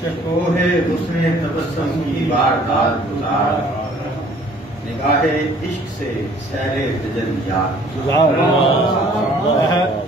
شکوہ حسن تبسم کی واردات گزار، نگاہ عشق سے سیر تجلیات گزار،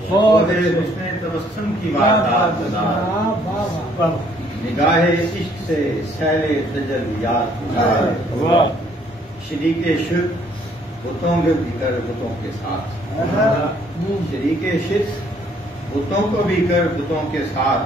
شکوہ حسن تبسم کی واردات گزار، نگاہ عشق سے سیر تجلیات گزار، شریک شرک بتوں کو بھی کر بتوں کے ساتھ، شریک شرک بتوں کو بھی کر بتوں کے ساتھ،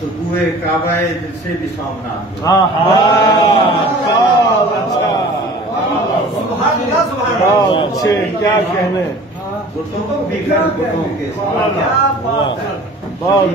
سکوہ کعبہ دل سے بھی سومنات کیا کہنے، بتوں کو بھی کر بتوں کے ساتھ،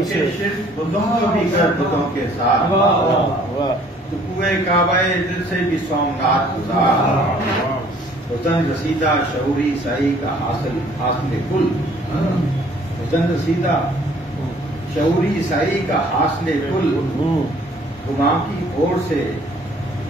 شرک بتوں کو بھی کر بتوں کے ساتھ، سکوہ کعبہ دل سے بھی سومنات گزار، حسن رسیدہ شعوری سعی کا حاصل کل، حسن رسیدہ شعوری سعی کا حاصل کل، گماں کی اور سے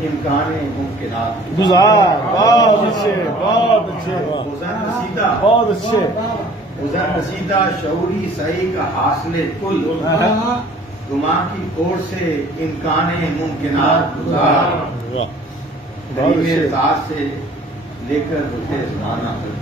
امکان ممکنات گزار، بہت اچھے، بہت اچھے، حسن رسیدہ، بہت اچھے، حسن رسیدہ شعوری سعی کا حاصل کل، گماں کی اور سے امکان ممکنات گزار، حریم ذات سے لے کر رخ زمانہ تک،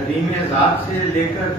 حریم ذات سے لے کر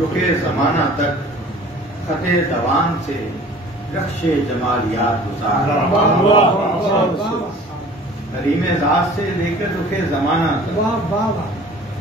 رخ زمانہ تک، خط دوان سے رخش جمالیات گزار، حریم ذات سے لے کر رخ زمانہ تک،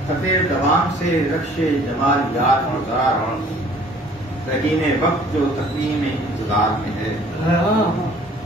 خط دوان سے رخش جمالیات گزار، رہین وقت جو تقویم انتظار میں ہے،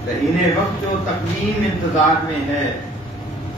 رہین وقت جو تقویم انتظار میں ہے،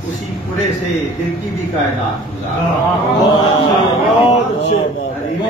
اسی پورے سے دل کی بھی کائنات گزار، رہین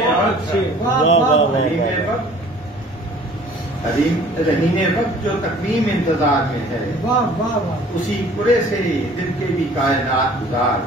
وقت جو تقویم انتظار میں ہے، اسی پورے سے دل کے بھی کائنات گزار،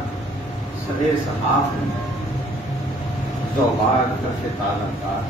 سرے صحاف زوبار کف تازہ کار،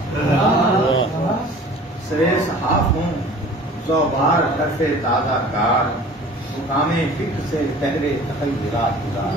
سرے صحاف ہوں زوبار کف تازہ کار، مقام فکر سے پہرے تخیلات گزار،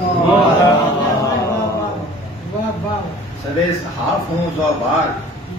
سرے صحاف ہوں زوبار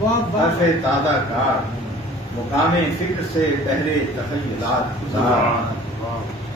کف تازہ کار، مقام فکر سے پہرے تخیلات گزار،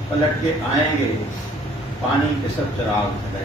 پلٹ کے آئیں گے پانی کے سب چراغ کھڑے،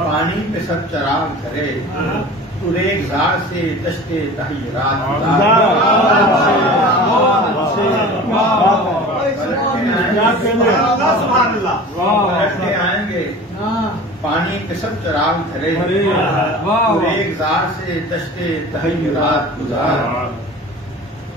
پانی پہ سب چراغ کھڑے، ایک زار سے دشتے تحیرات آئیں گے پانی پہ سب چراغ دھرے، ایک زار سے دشتے تحیرات گزار،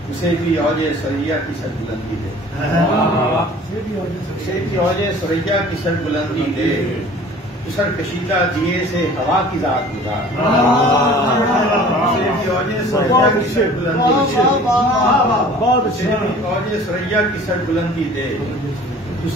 اسے بھی اوج سریا کی سر بلندی دے، اسے بھی اوج سریا کی سر بلندی دے، سر کشیدہ دیے سے ہوا کی ذات گزار، اوج سریا کی سر بلندی اوج سریا کی سر بلندی دے،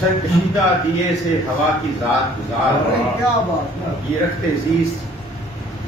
سر کشیدہ دیے سے ہوا کی ذات گزار، یہ رکھتے عزیز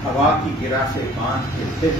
ہوا کی گرا سے باندھ کے پھر،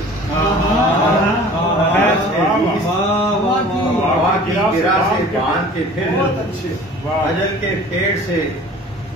ہوا کی گرا سے باندھ کے پھر، اجل کے پیڑ سے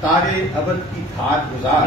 تارے ابد کی کھاد گزار،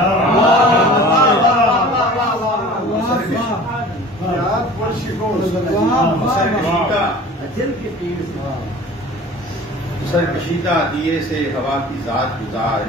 سر کشیدہ دیے سے ہوا کی ذات گزار،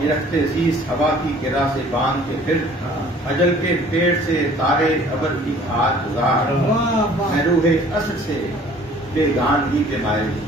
یہ رکھتے عزیز ہوا کی گرا سے باندھ کے پھر، اجل کے پیڑ سے تارے ابد کی کھاد گزار، میں روح اصل سے بیگانگی پہ مائل ہوں،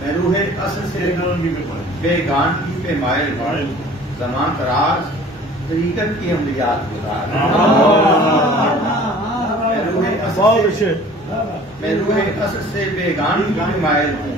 میں روح اصل سے بیگانگی پہ مائل ہوں، زمان تراز طریقت کی عملیات گزار، میں روح اصل سے بیگانگی پہ مائل ہوں،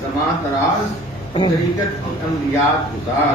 زمان تراز طریقت کی عملیات گزار،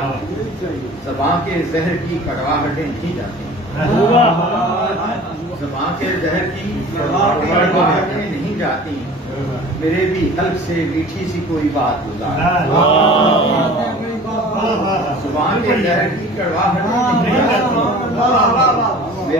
زبان کے زہر کی کڑواہٹیں نہیں جاتی، زبان کے زہر کی کڑواہٹیں نہیں جاتی، میرے بھی حلق سے میٹھی سی کوئی بات گزار، زبان کے زہر کی کڑواہٹیں نہیں جاتی،